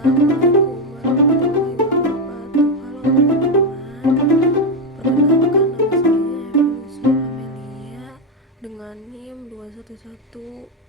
Assalamualaikum warahmatullahi wabarakatuh. Halo teman-teman, perkenalkan nama saya Evolusi Amelia dengan NIM 211527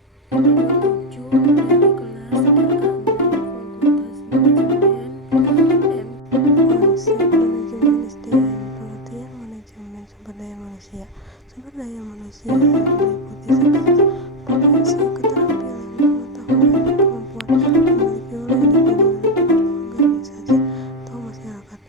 dari kelas RA6 Fakultas Manajemen Konsep manajemen SDM, pengertian manajemen sumber daya manusia. Sumber daya manusia meliputi segala potensi, keterampilan, pengetahuan, dan kemampuan yang dimiliki oleh individu dalam organisasi atau masyarakat.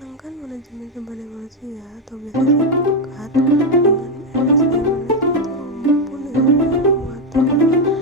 Sedangkan manajemen sumber daya manusia atau biasa disingkat dengan MSD maupun ilmu atau antara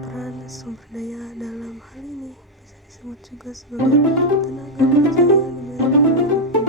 peran sumber daya dalam hal ini bisa disebut juga sebagai tenaga kerja yang dimiliki oleh individu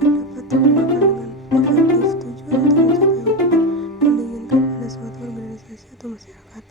agar dapat digunakan dengan efektif. Tujuan untuk mencapai output yang diinginkan pada suatu organisasi atau masyarakat.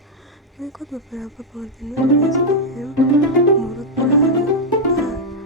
Mengikut beberapa pengertian dari SDM, menurut para ahli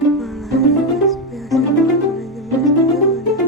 Malayu SP Hasibuan, manajemen SDM adalah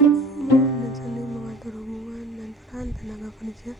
ilmu dan seni mengatur hubungan dan peran tenaga kerja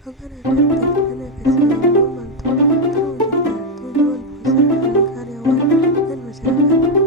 agar efektif dan efisien membantu terwujudnya tujuan perusahaan, karyawan, dan masyarakat.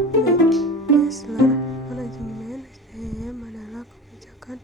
Bachelor Manajemen SDM adalah kebijakan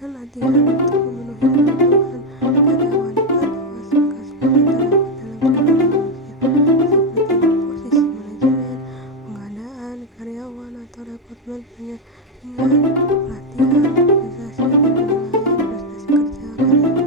dan latihan untuk memenuhi kebutuhan karyawan atau aspek-aspek yang terdapat dalam sumber daya manusia seperti posisi manajemen, pengadaan karyawan atau rekrutmen penyaringan, pelatihan, kompensasi, dan penilaian prestasi kerja karyawan.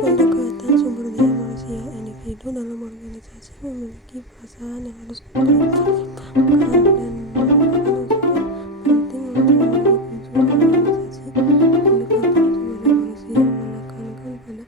Pendekatan sumber daya manusia. Individu dalam organisasi memiliki perasaan yang harus dipertimbangkan dan merupakan unsur penting untuk memenuhi tujuan organisasi. Pendekatan sumber daya manusia menekankan pada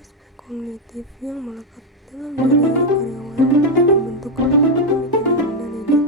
aspek kognitif yang melekat dalam diri karyawan untuk membentuk pemikiran dan ide,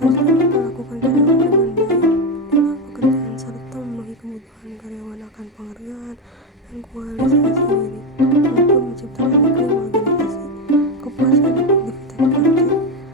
terus memperlakukan karyawan dengan baik dalam pekerjaan serta memenuhi kebutuhan karyawan akan penghargaan dan kualifikasi diri, maupun menciptakan iklim organisasi kepuasan dan aktivitas kerja.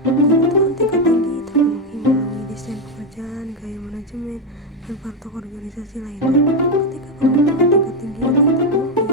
Kebutuhan tingkat tinggi terpenuhi melalui desain pekerjaan, gaya manajemen, dan faktor organisasi lainnya. Ketika kebutuhan tingkat tinggi ini terpenuhi,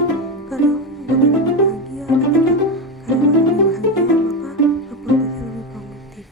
karyawan menjadi lebih bahagia. Ketika karyawan lebih bahagia, maka berpotensi lebih produktif.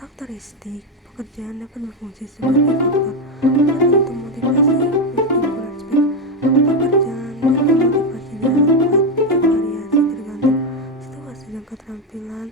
Karakteristik pekerjaan dapat berfungsi sebagai faktor penentu motivasi. Meskipun aspek pekerjaan dan motivasi dapat bervariasi tergantung situasi dan keterampilan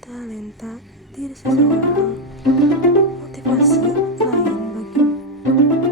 talenta diri seseorang. Motivasi lain bagi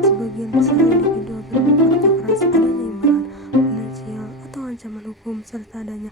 sebagian besar individu agar bekerja keras adanya imbalan finansial atau ancaman hukum serta adanya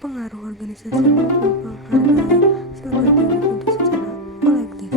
pengaruh organisasi maupun penghargaan sebagai individu secara kolektif.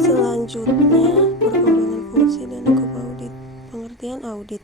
Selanjutnya, perkembangan fungsi dan lingkup audit. Pengertian audit.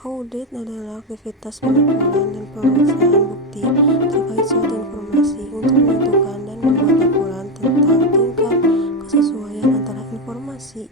Audit adalah aktivitas pengumpulan dan pemeriksaan bukti terkait suatu informasi untuk menentukan dan membuat laporan tentang tingkat kesesuaian antara informasi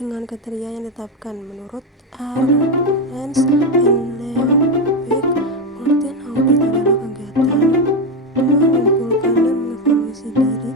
dengan kriteria yang ditetapkan. Menurut Ernst & Leobeck, pengertian audit adalah kegiatan mengumpulkan dan mengevaluasi diri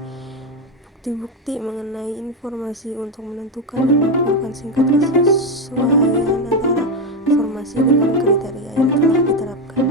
bukti-bukti mengenai informasi untuk menentukan dan melaporkan tingkat kesesuaian antara informasi dengan kriteria yang telah diterapkan.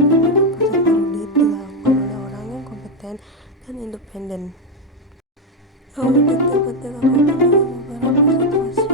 Proses audit dilakukan oleh orang yang kompeten dan independen. Audit dapat dilakukan dalam beberapa situasi,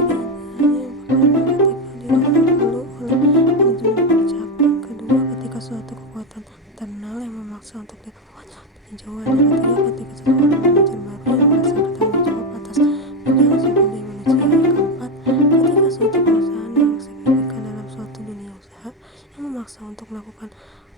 diantaranya yang pertama ketika dirasa perlu oleh manajemen pajak, yang kedua ketika suatu kekuatan internal yang memaksa untuk dilakukan suatu peninjauan, yang ketiga ketika seseorang manajer baru yang merasa bertanggung jawab atas bidang sumber daya manusia, yang keempat ketika suatu perusahaan yang signifikan dalam suatu dunia usaha yang memaksa untuk melakukan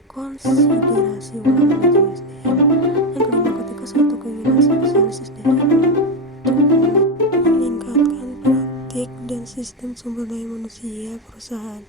konsiderasi ulang manajemen SDM, yang kelima ketika suatu keinginan spesialis SDM untuk meningkatkan praktik dan sistem sumber daya manusia perusahaan.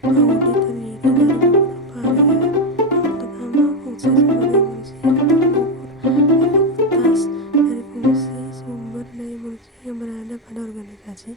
Audit terdiri dari beberapa area. Yang pertama, fungsi sumber daya manusia untuk mengukur efektivitas dari fungsi sumber daya manusia yang berada pada organisasi.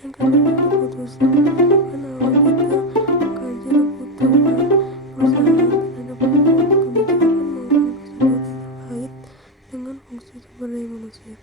Yang kedua, keputusan melakukan audit yang mengkaji kebutuhan perusahaan terhadap hukum, kebijakan maupun prosedur terkait dengan fungsi sumber daya manusia.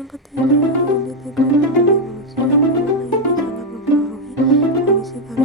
Yang ketiga, audit iklim sumber daya manusia, di mana ini sangat mempengaruhi kondisi karyawan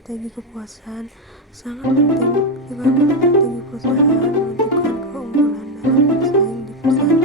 strategi kepuasan sangat penting dikarenakan strategi perusahaan menentukan keunggulan dalam bersaing di pasar.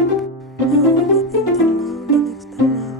Audit internal dan eksternal.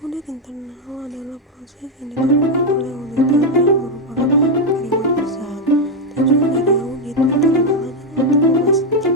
Audit internal adalah proses yang dilakukan oleh auditor yang merupakan karyawan perusahaan. Tujuan dari audit internal adalah untuk memastikan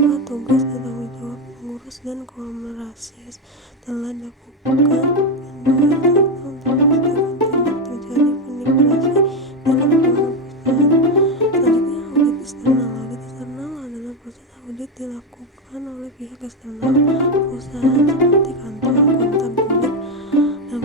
bahwa tugas dan tanggung jawab pengurus dan konglomerasi telah dilakukan dengan baik serta untuk memastikan tidak terjadi manipulasi dalam keuangan perusahaan. Selanjutnya, audit eksternal. Audit eksternal adalah proses audit dilakukan oleh pihak eksternal perusahaan seperti kantor akuntan publik (KAP)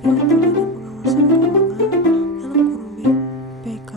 atau Badan Pengawasan Keuangan (BPK).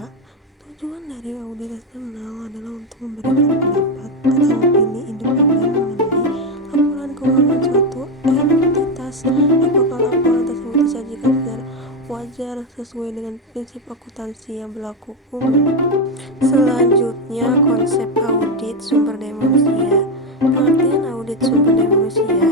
Tujuan dari audit eksternal adalah untuk memberikan pendapat atau opini independen mengenai laporan keuangan suatu entitas apakah laporan tersebut disajikan secara wajar sesuai dengan prinsip akuntansi yang berlaku umum. Selanjutnya, konsep audit sumber daya manusia. Pengertian audit sumber daya manusia.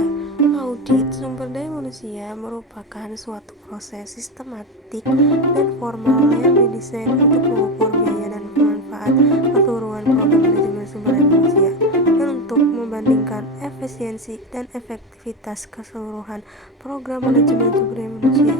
Audit sumber daya manusia merupakan suatu proses sistematik dan formal yang didesain untuk mengukur biaya dan manfaat keseluruhan program manajemen sumber daya manusia dan untuk membandingkan efisiensi dan efektivitas keseluruhan program manajemen sumber daya manusia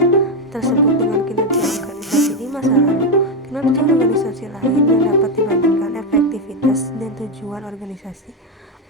tersebut dengan kinerja organisasi di masa lalu, kinerja organisasi lain yang dapat dibandingkan efektivitas dan tujuan organisasi.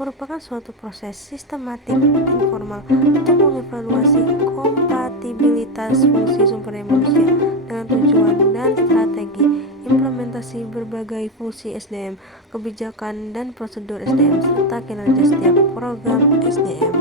Merupakan suatu proses sistematik dan formal untuk mengevaluasi kompatibilitas fungsi sumber daya manusia dengan tujuan dan strategi implementasi berbagai fungsi SDM, kebijakan dan prosedur SDM, serta kinerja setiap program SDM.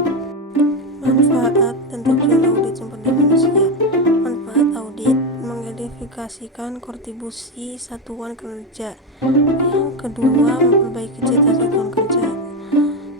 Manfaat dan tujuan audit sumber daya manusia. Manfaat audit mengidentifikasikan kontribusi satuan kerja. Yang kedua, memperbaiki citra satuan kerja.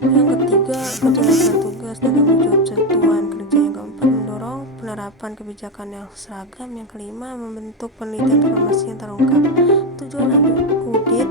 Yang ketiga, kejelasan tugas dan tanggung jawab satuan kerja. Yang keempat, mendorong penerapan kebijakan yang seragam. Yang kelima, membentuk penelitian informasi yang terungkap. Tujuan audit: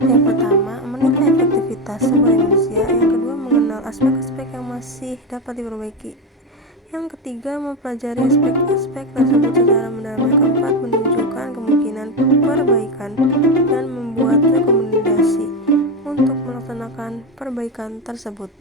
yang pertama, menilai efektivitas sumber daya manusia. Yang kedua, mengenal aspek-aspek yang masih dapat diperbaiki. Yang ketiga, mempelajari aspek-aspek tersebut secara mendalam. Yang keempat, menunjukkan kemungkinan perbaikan dan membuat rekomendasi untuk melaksanakan perbaikan tersebut.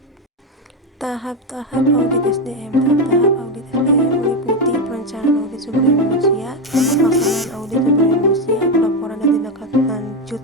Tahap-tahap audit SDM. Tahap-tahap audit SDM meliputi perencanaan audit sumber daya manusia, pelaksanaan audit sumber daya manusia, pelaporan dan tindak lanjut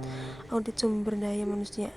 audit sumber daya manusia.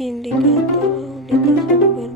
Indikator audit tersebut.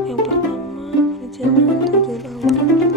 Yang pertama, perencanaan tujuan audit.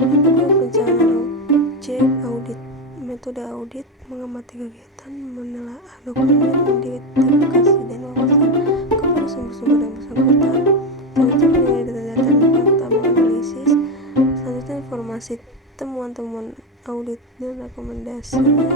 Yang kedua, perencanaan objek audit. Metode audit: mengamati kegiatan, menelaah dokumen, mengidentifikasi dan wawasan kepada sumber-sumber yang bersangkutan. Selanjutnya, menilai data-data dan fakta, menganalisis. Selanjutnya, informasi, temuan-temuan audit dan rekomendasinya,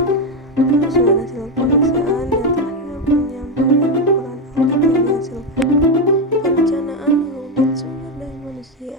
penyusunan hasil pemeriksaan, dan terakhir penyampaian laporan audit yang dihasilkan. Perencanaan audit sumber daya manusia.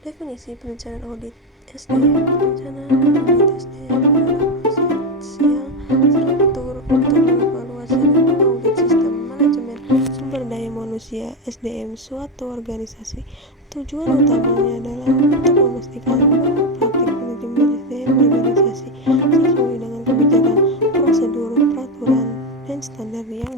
Definisi perencanaan audit SDM. Perencanaan audit SDM adalah proses yang struktur untuk mengevaluasi dan mengaudit sistem manajemen sumber daya manusia SDM suatu organisasi. Tujuan utamanya adalah untuk memastikan bahwa praktik manajemen SDM organisasi sesuai dengan kebijakan, prosedur, peraturan, dan standar yang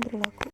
berlaku.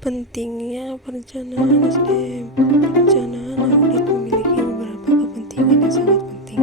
Pentingnya perencanaan SDM. Perencanaan audit memiliki beberapa kepentingan yang sangat penting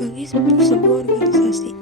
bagi sebuah organisasi.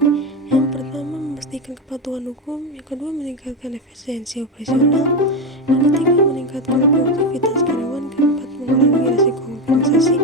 Yang pertama, memastikan kepatuhan hukum. Yang kedua, meningkatkan efisiensi operasional. Yang ketiga, meningkatkan produktivitas karyawan. Keempat, mengurangi risiko organisasi.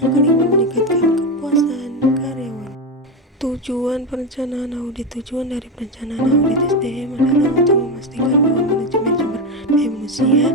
Yang kelima, meningkatkan kepuasan karyawan. Tujuan perencanaan audit. Tujuan dari perencanaan audit SDM adalah untuk memastikan bahwa manajemen sumber daya manusia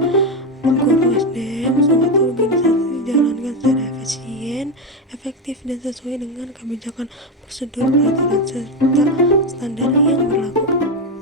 dan guru SDM suatu organisasi dijalankan secara efisien, efektif, dan sesuai dengan kebijakan, prosedur, peraturan, serta standar yang berlaku.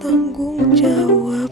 Tanggung jawab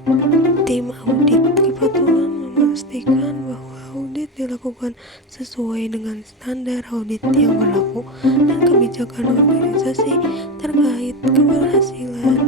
tim audit. Kepatuhan memastikan bahwa audit dilakukan sesuai dengan standar audit yang berlaku dan kebijakan organisasi terkait keberhasilan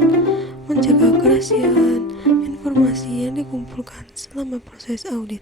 menjaga kerahasiaan informasi yang dikumpulkan selama proses audit,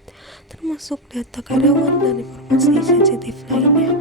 termasuk data karyawan dan informasi sensitif lainnya.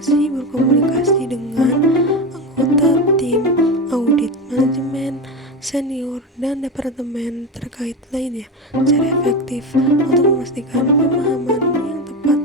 Berkomunikasi dengan anggota departemen terkait lainnya secara efektif untuk memastikan pemahaman yang tepat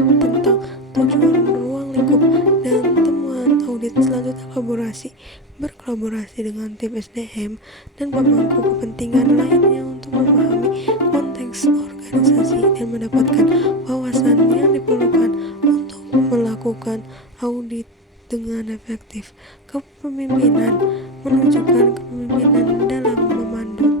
tentang tujuan ruang lingkup dan temuan audit. Selanjutnya, berkolaborasi dengan tim SDM dan pemangku kepentingan lainnya untuk memahami konteks organisasi dan mendapatkan wawasan yang diperlukan untuk melakukan audit dengan efektif. Kepemimpinan menunjukkan kepemimpinan dalam memandu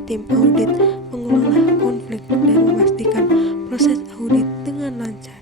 tim audit, mengelola konflik, dan memastikan proses audit dengan lancar.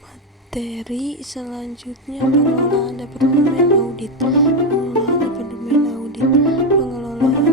Materi selanjutnya, pengelolaan departemen audit. Pengelolaan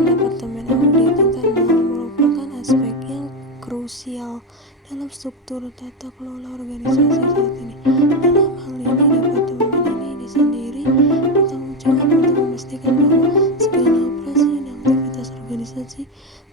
departemen audit internal merupakan aspek yang krusial dalam struktur tata kelola organisasi saat ini. Dalam hal ini, departemen ini sendiri bertanggung jawab untuk memastikan bahwa segala operasi dan aktivitas organisasi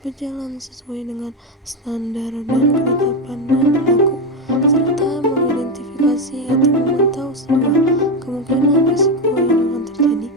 berjalan sesuai dengan standar dan ketetapan yang berlaku, serta mengidentifikasi atau memantau semua kemungkinan risiko yang akan terjadi.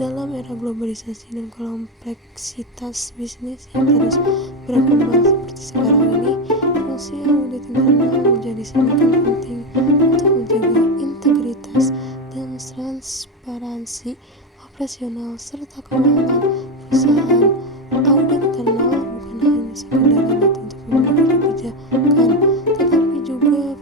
Dalam era globalisasi dan kompleksitas bisnis yang terus berkembang seperti sekarang ini, fungsi audit internal menjadi semakin penting untuk menjaga integritas dan transparansi operasional serta keuangan perusahaan. Audit internal bukan hanya sekedar alat untuk memiliki kebijakan, tetapi juga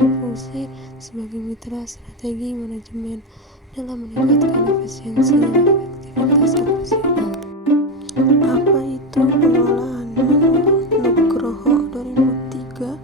berfungsi sebagai mitra strategi manajemen dalam meningkatkan efisiensi dan efektivitas operasional. Apa itu pengelolaan? Menurut Nugroho 2003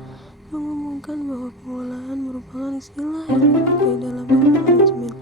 mengumumkan bahwa pengelolaan merupakan istilah yang dipakai dalam ilmu manajemen.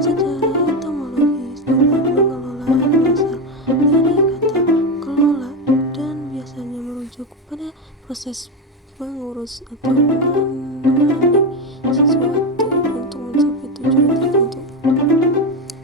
Secara etimologi, istilah pengelolaan berasal dari kata kelola dan biasanya merujuk pada proses mengurus atau menangani sesuatu untuk mencapai tujuan tertentu.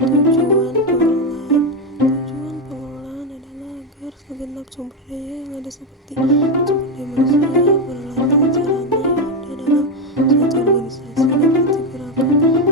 Tujuan pengelolaan adalah agar segenap sumber daya yang ada seperti sumber daya manusia, peralatan, sarana yang ada dalam suatu organisasi dapat digunakan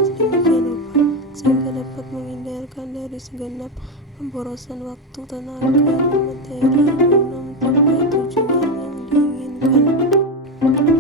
sedemikian rupa sehingga dapat menghindarkan dari segenap pemborosan waktu, tenaga, dan materi guna mencapai tujuan yang diinginkan.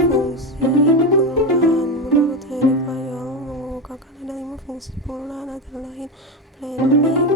Fungsi pengelolaan menurut Harry Fayol mengemukakan ada 5 fungsi pengelolaan, antara lain planning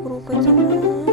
perencanaan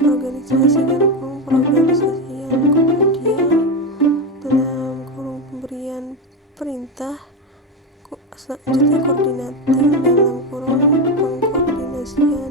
organisasi perorganisasian, kemudian pemberian perintah, selanjutnya koordinatif pengkoordinasian,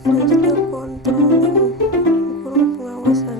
selanjutnya controlling pengawasan.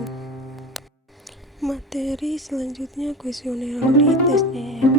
Materi selanjutnya kuesioner audit SDM.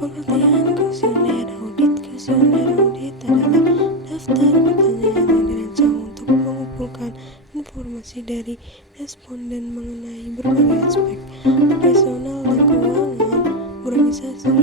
Pengertian kuesioner audit. Kuesioner audit adalah daftar pertanyaan yang dirancang untuk mengumpulkan informasi dari responden mengenai berbagai aspek operasional dan keuangan organisasi.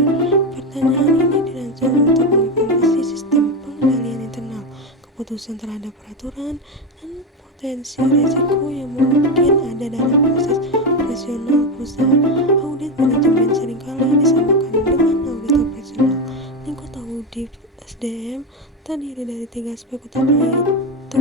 Pertanyaan ini dirancang untuk mengevaluasi sistem pengendalian internal, keputusan terhadap peraturan, dan potensi risiko yang mungkin ada dalam proses operasional perusahaan. Audit manajemen seringkali disamakan dengan audit operasional. Lingkup audit SDM terdiri dari 3 aspek utama, yaitu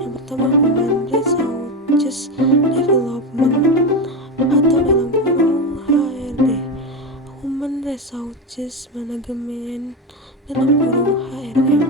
yang pertama, Human Resources Development atau dalam kurung HRD, Human Resources Management dalam kurung HRM,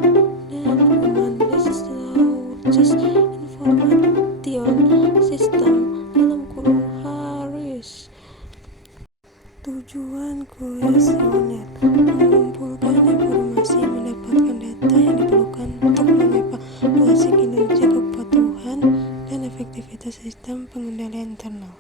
dan Human Resources Information System dalam kurung HRIS. Tujuan kuesioner: mengumpulkan informasi, mendapatkan data yang diperlukan untuk mengevaluasi kinerja, kepatuhan, dan efektivitas sistem pengendalian internal.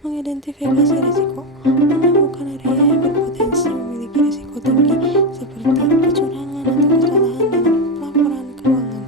Mengidentifikasi risiko: menemukan area yang berpotensi memiliki risiko tinggi seperti kecurangan atau kesalahan dalam laporan keuangan.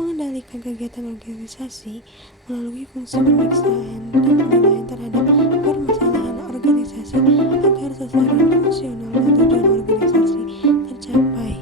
Mengendalikan kegiatan organisasi melalui fungsi pemeriksaan dan penilaian terhadap permasalahan organisasi agar sasaran fungsional dan tujuan organisasi tercapai.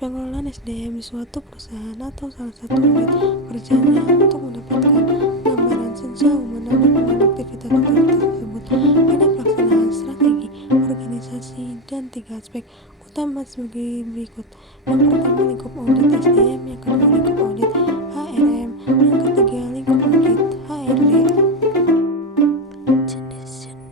Pengelolaan SDM di suatu perusahaan atau salah satu unit kerjanya untuk mendapatkan gambaran sejauh mana dukungan aktivitas tersebut pada pelaksanaan strategi organisasi dan 3 aspek utama sebagai berikut. Yang pertama, lingkup audit SDM, yang kedua lingkup audit HRM, yang ketiga lingkup audit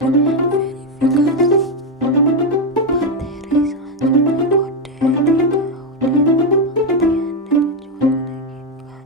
verifikasi. Materi selanjutnya kode etika audit, pengertian dan tujuan kode etika.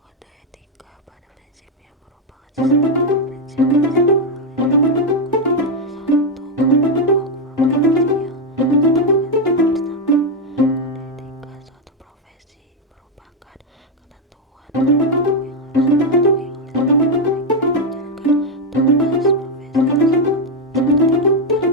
Kode etika pada prinsipnya merupakan sistem dari prinsip-prinsip moral yang diperlukan untuk kelompok profesi yang sesuai bersama. Kode etika suatu profesi merupakan ketentuan perilaku yang harus dipatuhi oleh setiap mereka yang menjalankan tugas profesi tersebut, seperti dokter,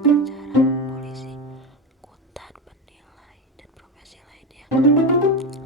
pengacara, polisi, akuntan, penilai, dan profesi lainnya.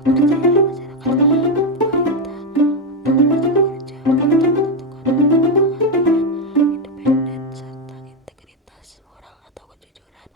Kepercayaan masyarakat dan pemerintah atas pekerja begitu menentukan oleh keahlian, independen, serta integritas moral atau kejujuran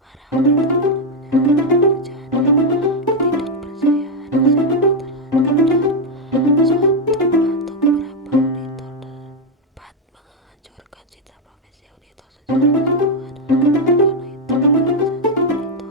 para auditor dalam menjalankan pekerjaannya. Ketidakpercayaan masyarakat terhadap suatu atau beberapa auditor dapat menghancurkan citra profesi auditor secara keseluruhan. Oleh karena itu, organisasi auditor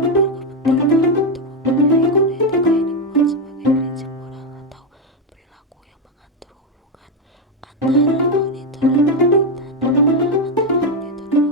berkepentingan untuk mempunyai kode etika yang dibuat sebagai prinsip moral atau perilaku yang mengatur hubungan antara auditor dan auditan, antara auditor dan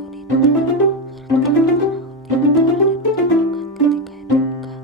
auditor, serta antara auditor dan masyarakat. Ketika etika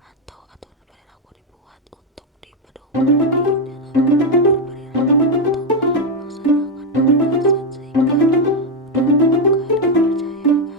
atau aturan perilaku dibuat untuk dipedomani dalam berperilaku untuk melaksanakan penugasan sehingga menumbuhkan kepercayaan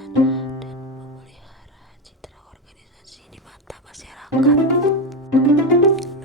dan memelihara citra organisasi di mata masyarakat.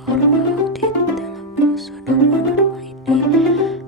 Norma audit. Dalam menyusun norma-norma ini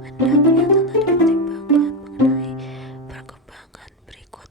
hendaknya telah dipertimbangkan mengenai perkembangan berikut: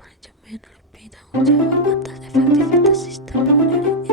manajemen lebih tanggung jawab atas efektivitas sistem pengendalian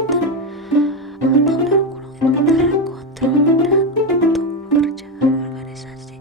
interkontrol dan untuk pekerjaan organisasi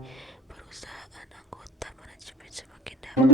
perusahaan anggota manajemen semakin dapat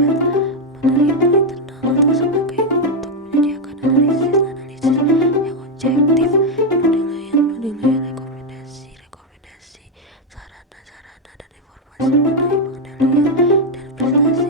menerima internal atau sebagai untuk menyediakan analisis yang objektif, penilaian, rekomendasi, sarana, dan informasi mengenai pengendalian dan prestasi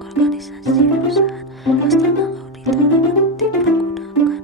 organisasi perusahaan. Eksternal auditor dapat dipergunakan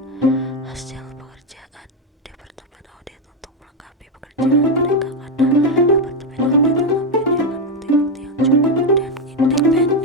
hasil pekerjaan departemen audit untuk melengkapi pekerjaan mereka karena departemen audit telah menyediakan bukti-bukti yang cukup dan independen.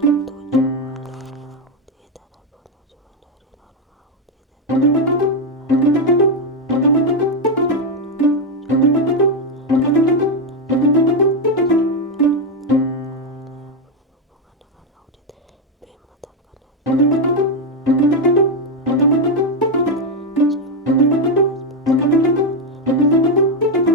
Tujuan norma audit. Adapun tujuan dari norma audit serta mengenai internal,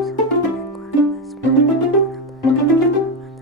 usaha, dan kualitas manajemen dalam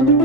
Prospek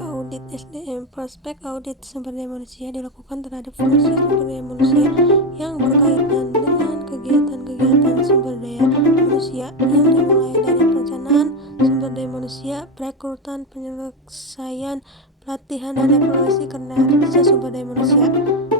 audit SDM. Prospek audit sumber daya manusia dilakukan terhadap fungsi sumber daya manusia yang berkaitan dengan kegiatan-kegiatan sumber daya manusia yang dimulai dari perencanaan sumber daya manusia, perekrutan, penyelesaian, pelatihan, dan evaluasi kinerja sumber daya manusia.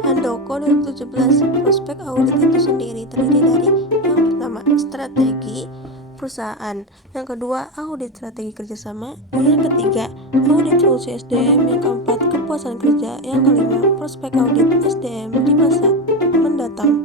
Handoko 2017. Prospek audit itu sendiri terdiri dari yang pertama, strategi perusahaan, yang kedua, audit strategi kerjasama, yang ketiga, audit fungsi SDM, yang keempat, kepuasan kerja, yang kelima, prospek audit SDM di masa mendatang.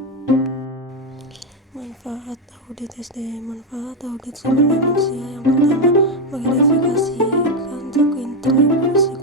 Manfaat audit SDM. Manfaat audit sumber daya manusia yang pertama, mengidentifikasi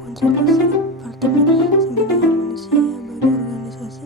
kontribusi departemen sumber daya manusia bagi organisasi.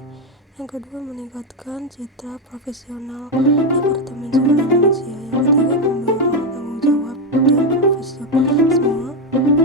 Yang kedua, meningkatkan citra profesional departemen sumber daya manusia. Yang ketiga, mendorong tanggung jawab dan profesionalisme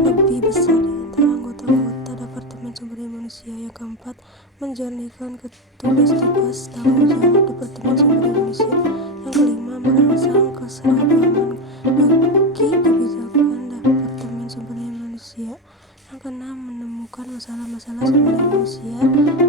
lebih besar di antara anggota-anggota departemen sumber daya manusia. Yang keempat, menjernihkan tugas-tugas tanggung jawab departemen sumber daya manusia. Yang kelima, merangsang keseragaman bagi kebijakan departemen sumber daya manusia. Yang keenam, menemukan masalah-masalah sumber daya manusia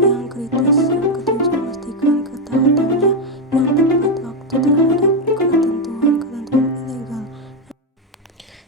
yang kritis. Yang ketujuh, memastikan ketaatannya yang tepat waktu terhadap ketentuan-ketentuan ilegal.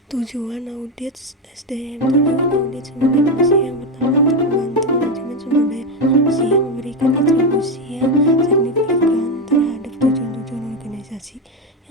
Tujuan audit SDM. Tujuan audit sumber daya manusia yang pertama, untuk membantu manajemen sumber daya manusia memberikan kontribusi yang signifikan terhadap tujuan-tujuan organisasi.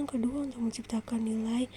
Yang kedua, untuk menciptakan nilai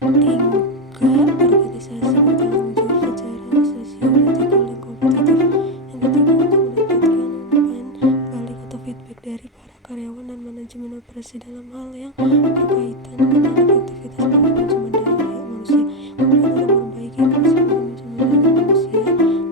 hingga organisasi bertanggung jawab secara sosial, etikal, dan kompetitif. Yang ketiga, untuk mendapatkan umpan balik atau feedback dari para karyawan dan manajemen operasi dalam hal yang berkaitan dengan efektivitas manajemen sumber daya manusia. Kemudian, untuk memperbaiki fungsi manajemen sumber daya manusia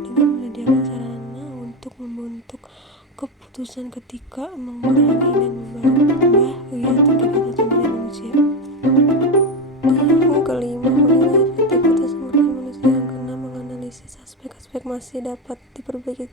dengan menyediakan sarana untuk membentuk keputusan ketika mengurangi dan mengubah kegiatan-kegiatan sumber daya manusia. Yang kelima, menilai efektivitas sumber daya manusia. Yang keenam, menganalisis aspek-aspek masih dapat diperbaiki.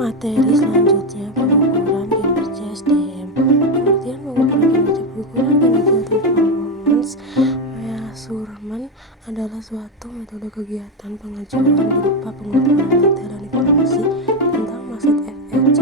Materi selanjutnya, pengukuran kinerja SDM. Pengertian pengukuran kinerja atau performance measurement adalah suatu metode kegiatan pengajuan berupa pengumpulan data dan informasi tentang maksud FEC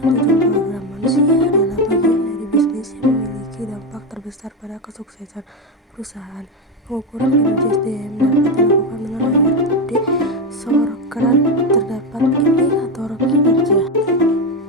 yang tujuan program manusia adalah bagian dari bisnis yang memiliki dampak terbesar pada kesuksesan perusahaan. Pengukuran kinerja SDM dapat dilakukan dengan HRD Sorker. Terdapat indikator kinerja.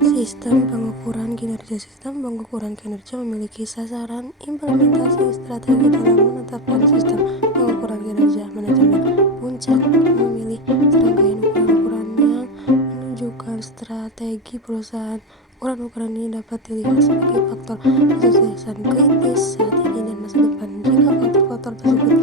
Sistem pengukuran kinerja. Sistem pengukuran kinerja memiliki sasaran implementasi strategi dalam menetapkan sistem pengukuran kinerja. Manajemen puncak memilih serangkaian ukuran-ukuran yang menunjukkan strategi perusahaan. Ukuran-ukuran ini dapat dilihat sebagai faktor kesuksesan kritis saat ini dan masa depan. Jika faktor-faktor tersebut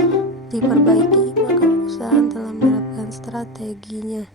diperbaiki, maka perusahaan telah menerapkan strateginya.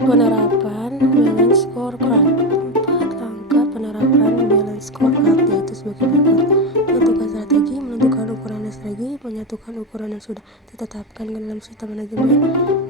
Penerapan balance scorecard. 4 langkah penerapan balance scorecard yaitu sebagai berikut: menentukan strategi, menentukan ukuran strategi, menyatukan ukuran yang sudah ditetapkan ke dalam sistem manajemen,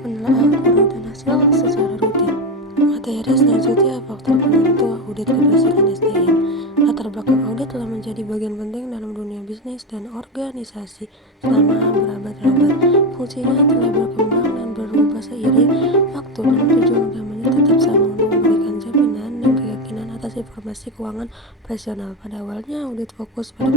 menelaah ukuran dan hasil secara rutin. Materi selanjutnya, faktor penentu audit keberhasilan SDM. Latar belakang audit telah menjadi bagian penting dalam dunia bisnis dan organisasi selama berabad-abad. Fungsinya telah berkembang dan berubah seiring waktu, namun tujuan utamanya tetap sama, untuk memberikan jaminan dan keyakinan atas informasi keuangan operasional. Pada awalnya, audit fokus pada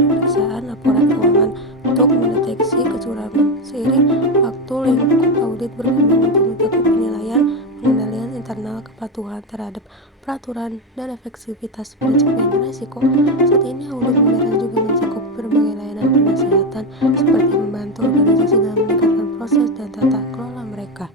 pemeriksaan laporan keuangan untuk mendeteksi kecurangan. Seiring waktu, lingkup audit berkembang untuk mencakup penilaian, pengendalian internal, kepatuhan terhadap peraturan, dan efektivitas manajemen risiko. Saat ini, audit modern juga mencakup berbagai layanan penasihatan seperti membantu organisasi dalam meningkatkan proses dan tata kelola mereka.